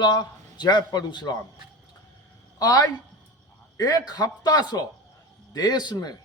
जय परशुराम। आई एक हफ्ता से देश में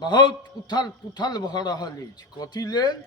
बहुत उथल पुथल भ रहा कथी लेल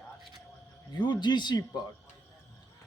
यूजीसी पर।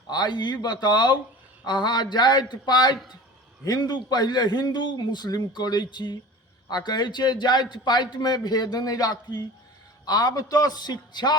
आई बताओ अहाँ जाति पाति हिंदू पहले हिंदू मुस्लिम करे छी आ कहे छे जाति पाति में भेद नहीं राखी। आब तो शिक्षा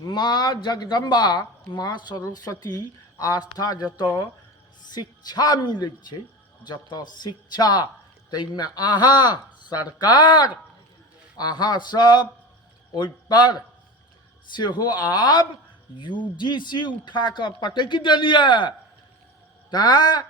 माँ जगदम्बा माँ सरस्वती आस्था जतो शिक्षा मिले छे जतो शिक्षा तैमे अहाँ सरकार अहाँ सब ओइ पर सेहो आब यूजीसी उठा कर पटक दिलिए। तैं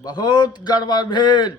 बहुत गड़बड़ भेल।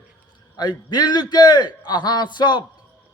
एहि बिल के अहाँ सब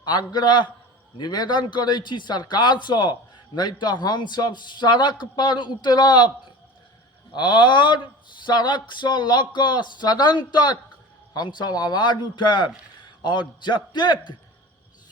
आग्रह निवेदन करे छी सरकार से, नहीं तो हम सब सड़क पर उतरब और सड़क से लक सदन तक हम सब आवाज उठाब। और जतेक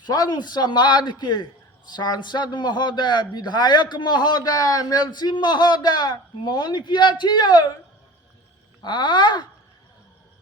स्वर्ण समाज के सांसद महोदय, विधायक महोदय, एमएलसी महोदय मौन किया छिए?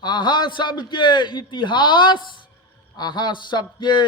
अहाँ सबके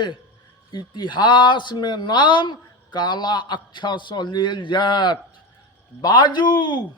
इतिहास में नाम काला अक्षर से लेल जात। बाजू,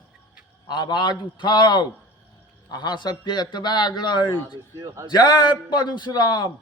आवाज उठाओ। अहाँ सबके एतबा आग्रह अछि। जय परशुराम।